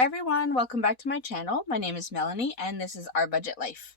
Hi everyone, welcome back to my channel. My name is Melanie and this is Our Budget Life.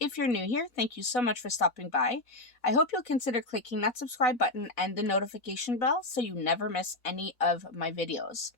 If you're new here, thank you so much for stopping by. I hope you'll consider clicking that subscribe button and the notification bell so you never miss any of my videos.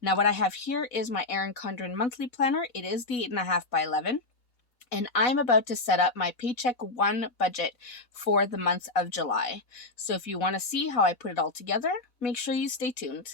Now what I have here is my Erin Condren monthly planner. It is the 8.5 by 11. And I'm about to set up my Paycheck 1 budget for the month of July. So if you want to see how I put it all together, make sure you stay tuned.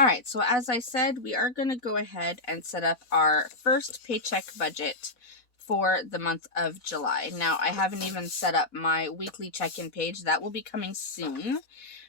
Alright, so as I said, we are going to go ahead and set up our first paycheck budget for the month of July. Now, I haven't even set up my weekly check-in page. That will be coming soon,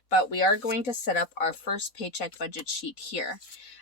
but we are going to set up our first paycheck budget sheet here.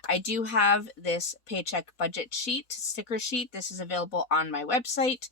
I do have this paycheck budget sheet, sticker sheet. This is available on my website.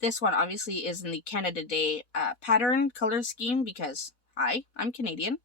This one obviously is in the Canada Day pattern color scheme because hi, I'm Canadian.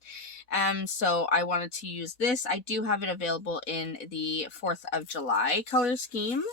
So I wanted to use this. I do have it available in the 4th of July color scheme,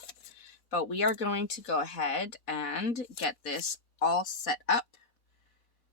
but we are going to go ahead and get this all set up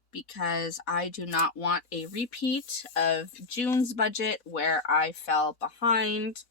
because I do not want a repeat of June's budget where I fell behind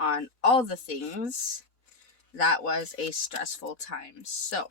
on all the things. That was a stressful time. So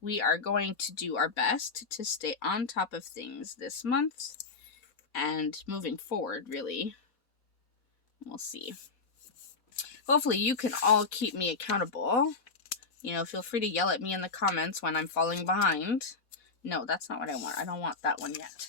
we are going to do our best to stay on top of things this month and moving forward, really. We'll see. Hopefully you can all keep me accountable. You know, feel free to yell at me in the comments when I'm falling behind. No, that's not what I want. I don't want that one yet.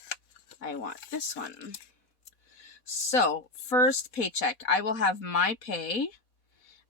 I want this one. So, first paycheck. I will have my pay.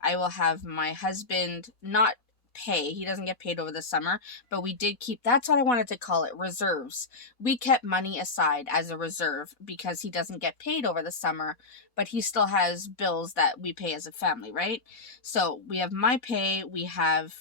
I will have my husband not pay. He doesn't get paid over the summer, but we did keep, that's what I wanted to call it, reserves. We kept money aside as a reserve because he doesn't get paid over the summer, but he still has bills that we pay as a family, right? So we have my pay, we have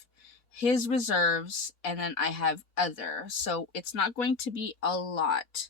his reserves, and then I have other. So it's not going to be a lot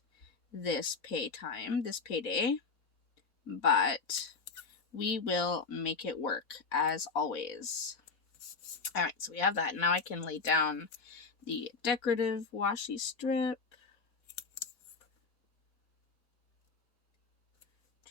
this payday, but we will make it work as always. Alright, so we have that. Now I can lay down the decorative washi strip.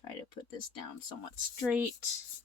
Try to put this down somewhat straight.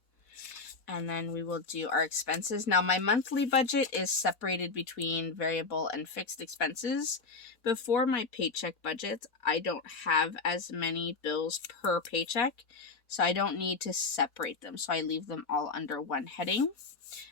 And then we will do our expenses. Now my monthly budget is separated between variable and fixed expenses. Before my paycheck budget, I don't have as many bills per paycheck, so I don't need to separate them. So I leave them all under one heading.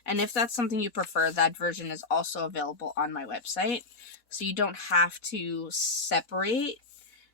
And if that's something you prefer, that version is also available on my website. So you don't have to separate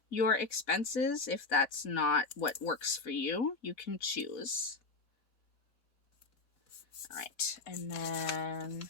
your expenses if that's not what works for you. You can choose. Alright, and then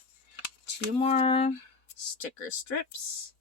2 more sticker strips.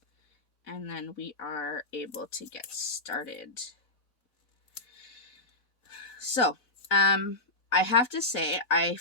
And then we are able to get started. So, I have to say, I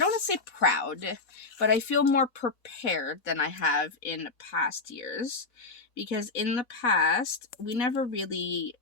don't want to say proud, but I feel more prepared than I have in past years. Because in the past, we never really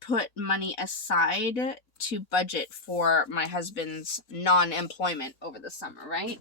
put money aside to budget for my husband's non-employment over the summer, right?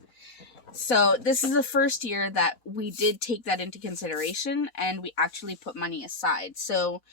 So this is the first year that we did take that into consideration and we actually put money aside. So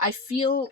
I feel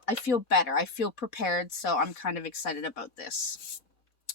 better. I feel prepared, so I'm kind of excited about this.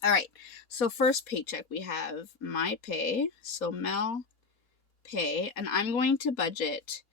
All right, so first paycheck, we have my pay, so Mel pay, and I'm going to budget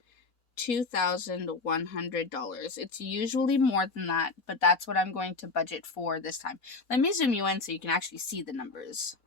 $2,100. It's usually more than that, but that's what I'm going to budget for this time. Let me zoom you in so you can actually see the numbers.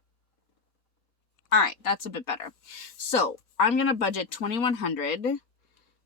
All right, that's a bit better. So I'm going to budget $2,100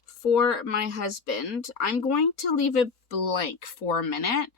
for my husband. I'm going to leave it blank for a minute,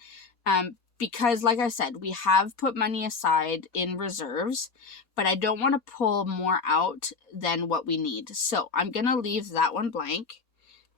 because like I said, we have put money aside in reserves, but I don't want to pull more out than what we need. So I'm going to leave that one blank.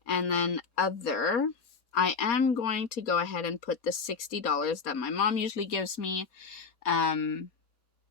And then other, I am going to go ahead and put the $60 that my mom usually gives me.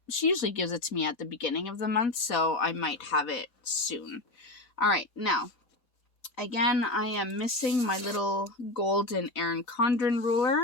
She usually gives it to me at the beginning of the month, so I might have it soon. All right, now Again, I am missing my little golden Erin Condren ruler.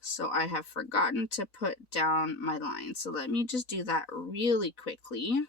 So I have forgotten to put down my line. So let me just do that really quickly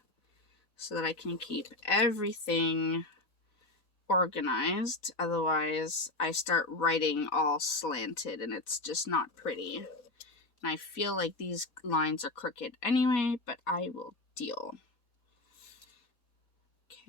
so that I can keep everything organized. Otherwise, I start writing all slanted and it's just not pretty. And I feel like these lines are crooked anyway, but I will deal.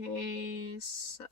Okay, so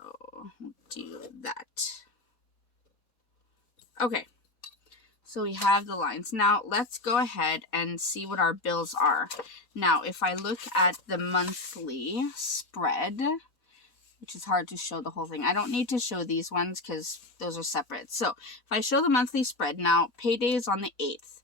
we'll do that. Okay, so we have the lines. Now, let's go ahead and see what our bills are. Now, if I look at the monthly spread, which is hard to show the whole thing. I don't need to show these ones because those are separate. So, if I show the monthly spread, now, payday is on the 8th.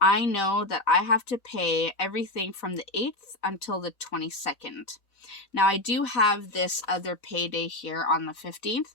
I know that I have to pay everything from the 8th until the 22nd. Now, I do have this other payday here on the 15th.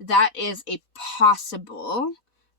That is a possible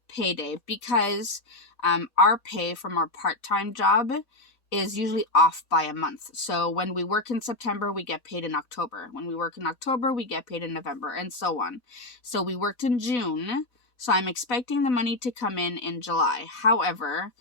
payday because our pay from our part-time job is usually off by a month. So when we work in September, we get paid in October. When we work in October, we get paid in November, and so on. So we worked in June, so I'm expecting the money to come in July. However,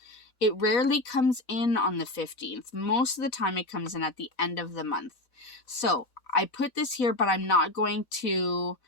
it rarely comes in on the 15th. Most of the time it comes in at the end of the month. So I put this here, but I'm not going to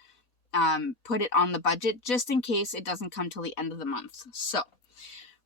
put it on the budget just in case it doesn't come till the end of the month. So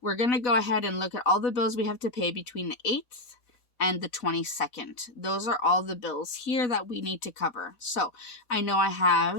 we're going to go ahead and look at all the bills we have to pay between the 8th and the 22nd. Those are all the bills here that we need to cover. So I know I have,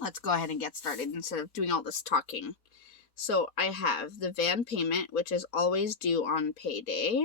let's go ahead and get started instead of doing all this talking. So I have the van payment, which is always due on payday,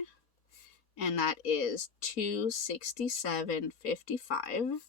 and that is $267.55.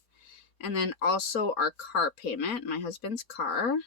And then also our car payment, my husband's car,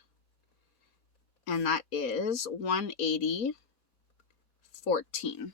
and that is $180.14.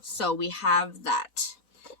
So we have that.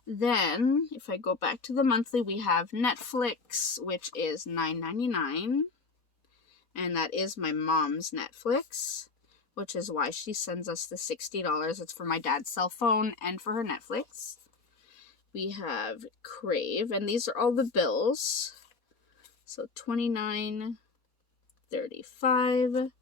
Then, if I go back to the monthly, we have Netflix, which is $9.99. And that is my mom's Netflix, which is why she sends us the $60. It's for my dad's cell phone and for her Netflix. We have Crave, and these are all the bills. So $29.35.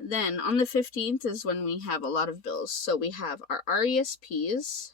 Then on the 15th is when we have a lot of bills. So we have our RESPs,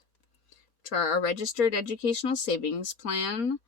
which are our Registered Educational Savings Plan.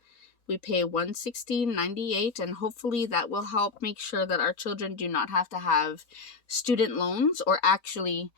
We pay $116.98, and hopefully that will help make sure that our children do not have to have student loans, or actually,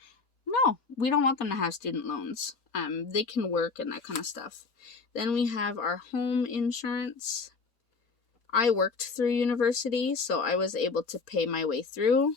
no, we don't want them to have student loans. They can work and that kind of stuff. Then we have our home insurance. I worked through university, so I was able to pay my way through.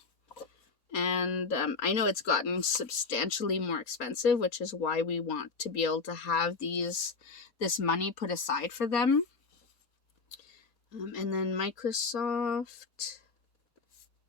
And I know it's gotten substantially more expensive, which is why we want to be able to have this money put aside for them. And then Microsoft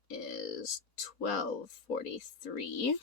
is $12.43.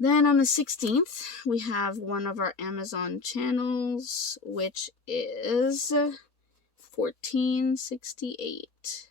Then on the 16th, we have one of our Amazon channels, which is $14.68.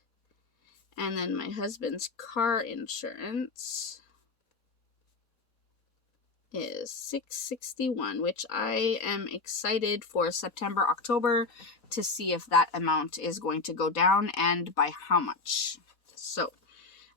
And then my husband's car insurance is $6.61, which I am excited for September, October to see if that amount is going to go down and by how much. So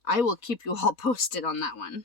I will keep you all posted on that one.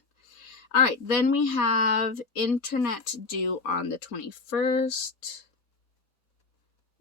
All right, then we have internet due on the 21st,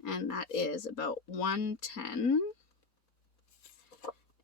and that is about $110.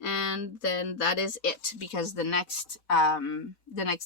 And then that is it, because the next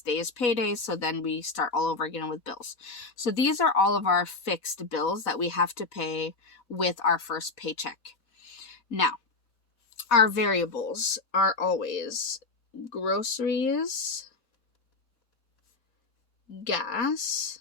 day is payday, so then we start all over again with bills. So these are all of our fixed bills that we have to pay with our first paycheck. Now, our variables are always groceries, gas,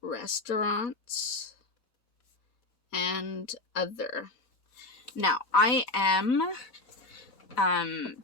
restaurants, and other. Now, I am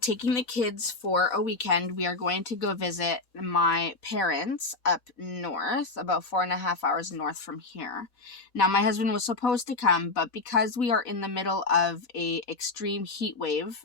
taking the kids for a weekend. We are going to go visit my parents up north, about 4.5 hours north from here. Now, my husband was supposed to come, but because we are in the middle of a extreme heat wave,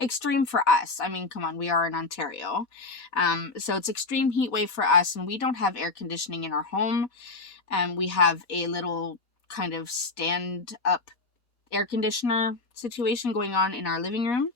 extreme for us. I mean, come on, we are in Ontario. So it's extreme heat wave for us, and we don't have air conditioning in our home. We have a little kind of stand-up air conditioner situation going on in our living room.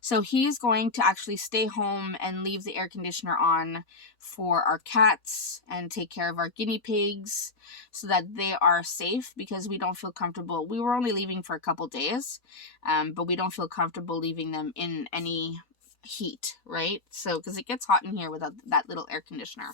So he's going to actually stay home and leave the air conditioner on for our cats and take care of our guinea pigs so that they are safe, because we don't feel comfortable. We were only leaving for a couple days, but we don't feel comfortable leaving them in any heat, right? So because it gets hot in here without that little air conditioner.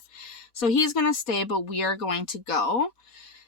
So he's going to stay, but we are going to go.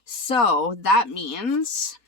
So that means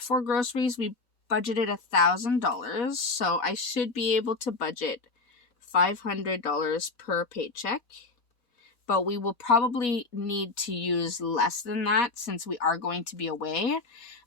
for groceries, we budgeted $1,000. So I should be able to budget $500 per paycheck. But we will probably need to use less than that since we are going to be away.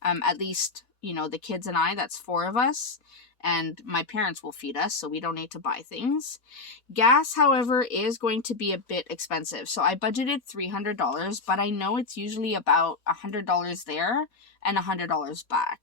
At least, the kids and I, that's 4 of us. And my parents will feed us, so we don't need to buy things. Gas, however, is going to be a bit expensive. So I budgeted $300, but I know it's usually about $100 there and $100 back.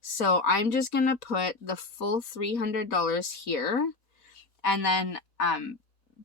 So I'm just going to put the full $300 here. And then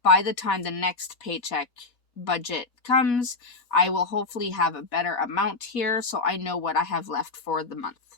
by the time the next paycheck budget comes, I will hopefully have a better amount here so I know what I have left for the month.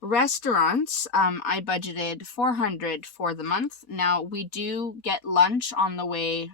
Restaurants, I budgeted $400 for the month. Now, we do get lunch on the way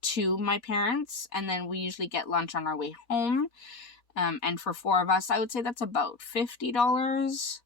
to my parents, and then we usually get lunch on our way home. And for 4 of us, I would say that's about $50.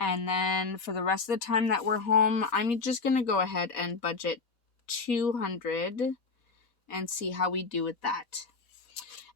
And then for the rest of the time that we're home, I'm just going to go ahead and budget $200 and see how we do with that.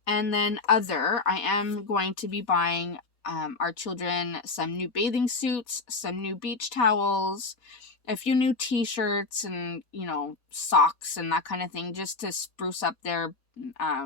And then other, I am going to be buying our children some new bathing suits, some new beach towels, a few new t-shirts, and socks and that kind of thing, just to spruce up their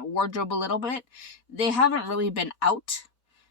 wardrobe a little bit. They haven't really been out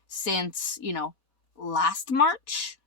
since last March,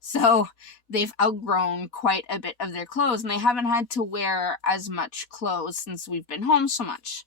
so they've outgrown quite a bit of their clothes, and they haven't had to wear as much clothes since we've been home so much.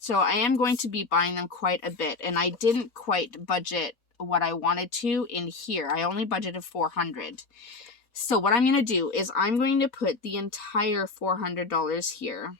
So I am going to be buying them quite a bit, and I didn't quite budget what I wanted to in here. I only budgeted $400. So what I'm going to do is I'm going to put the entire $400 here,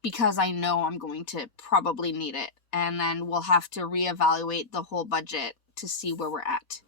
because I know I'm going to probably need it, and then we'll have to reevaluate the whole budget to see where we're at.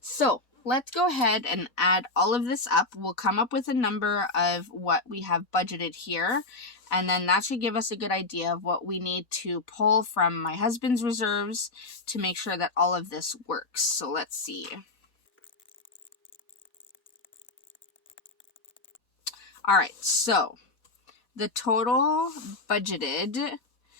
So let's go ahead and add all of this up. We'll come up with a number of what we have budgeted here, and then that should give us a good idea of what we need to pull from my husband's reserves to make sure that all of this works. So let's see. All right, so the total budgeted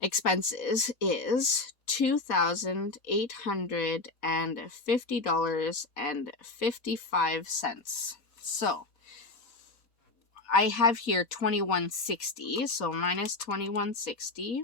expenses is $2,850.55. So I have here $2,160. So minus $2,160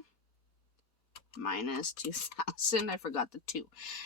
minus 2,000. I forgot the 2.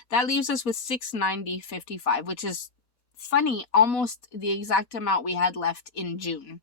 That leaves us with $690.55, which is funny, almost the exact amount we had left in June.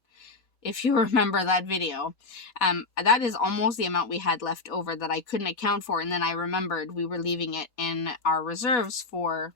If you remember that video, that is almost the amount we had left over that I couldn't account for. And then I remembered we were leaving it in our reserves for,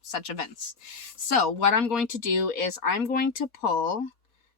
such events. So what I'm going to do is I'm going to pull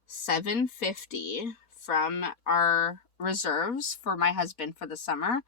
$750 from our reserves for my husband for the summer.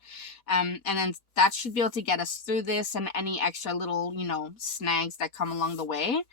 And then that should be able to get us through this and any extra little, snags that come along the way.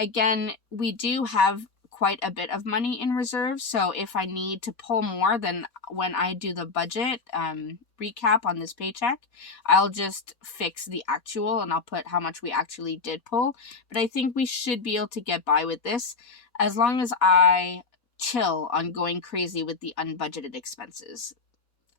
Again, we do have quite a bit of money in reserve, so if I need to pull more, then when I do the budget recap on this paycheck, I'll just fix the actual and I'll put how much we actually did pull. But I think we should be able to get by with this as long as I chill on going crazy with the unbudgeted expenses.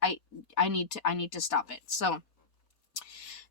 I need to stop it. So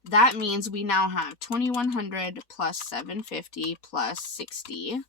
that means we now have $2,100 plus $750 plus $60.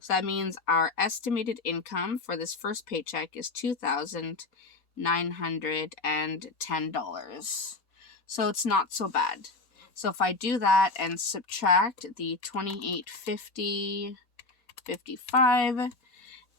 So that means our estimated income for this first paycheck is $2,910. So it's not so bad. So if I do that and subtract the $2,850.55,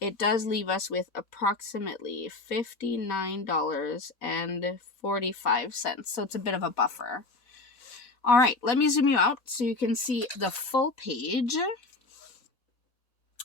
it does leave us with approximately $59.45. So it's a bit of a buffer. All right, let me zoom you out so you can see the full page.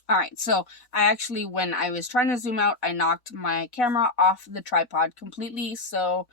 All right, so I actually, when I was trying to zoom out, I knocked my camera off the tripod completely, so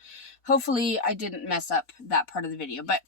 hopefully I didn't mess up that part of the video. But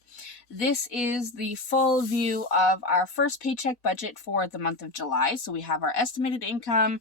this is the full view of our first paycheck budget for the month of July. So we have our estimated income,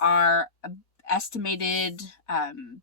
our estimated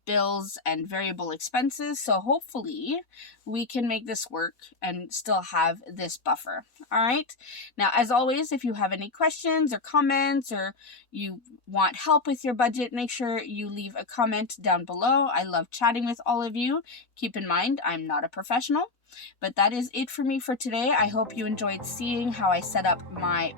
bills and variable expenses. So hopefully we can make this work and still have this buffer. All right. Now, as always, if you have any questions or comments, or you want help with your budget, make sure you leave a comment down below. I love chatting with all of you. Keep in mind, I'm not a professional. But that is it for me for today. I hope you enjoyed seeing how I set up my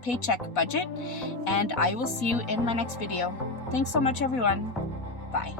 paycheck budget, and I will see you in my next video. Thanks so much, everyone. Bye.